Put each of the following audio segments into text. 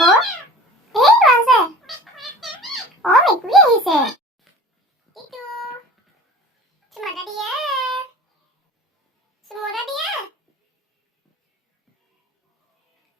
আকৌ। এইটো আছে। মেকুৰী আহিছে। Itu. Cuma ada dia. Semua ada dia.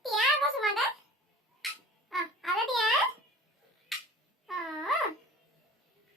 Dia kok semua ada? Ada dia.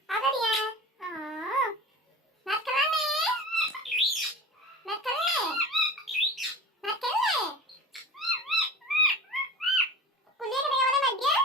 Ada dia. Nakkalane. Nakkalane. Nakkalane. Kuliah kemana mana dia?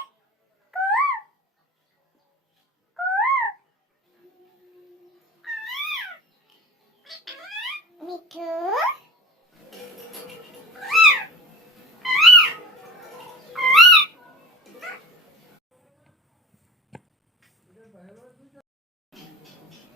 Mitu.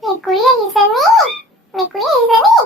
Mekuri আহিছে নি? Mekuri আহিছে নি?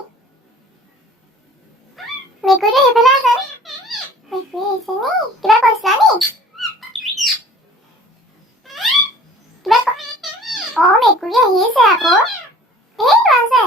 Mekuri আহি পেলাই আছে। Mekuri আহিছে নি? কিবা কৈছিলা নি? Mekuri আহিছে আকৌ। এইটো আছে।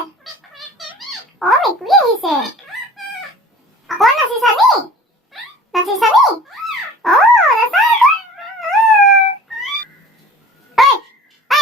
Mekuri আহিছে। অকণ নাচিছা নি? নাচিছা নি? নাচা আকৌ। ঐ, ঐ,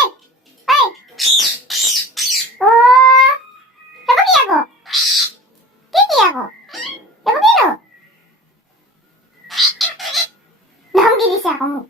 ঐ। এইবোৰ কি আকৌ? কি আকৌ? এইবোৰ কিনো? ধমকি দিছে আকৌ মোক।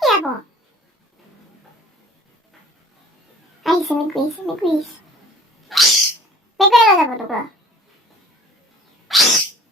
কি আকৌ? আহিছে মেকুৰী আহিছে, মেকুৰী আহিছে। মেকুৰী লৈ যাব তোক ৰ।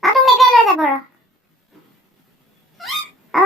তোক মেকুৰী লৈ যাব ৰ।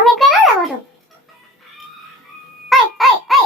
মেকুৰী লৈ যাব তোক। ঐ, ঐ, ঐ।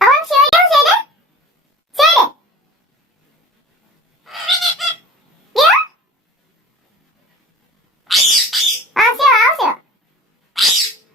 অকণ চিঞৰি দে, চিঞৰি দে। চিঞৰি দে। কিয়? চিঞৰ, আৰু চিঞৰ।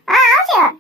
আৰু চিঞৰ।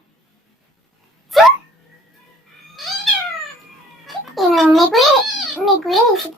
মেকুৰী আহিছে।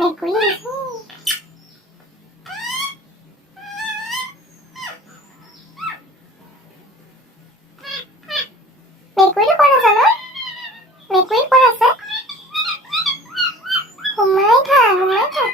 মেকুৰী আহিছে। মেকুৰীটো ক'ত আছে ন? মেকুৰী ক'ত আছে? সোমাই থাক, সোমাই থাক।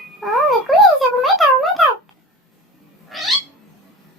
মেকুৰী আহিছে, সোমাই থাক, সোমাই থাক।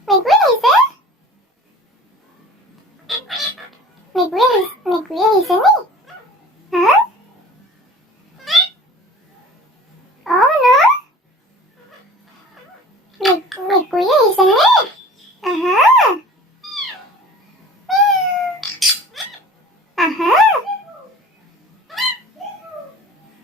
মেকুৰী আহিছে? মেকুৰী আহিছে নি?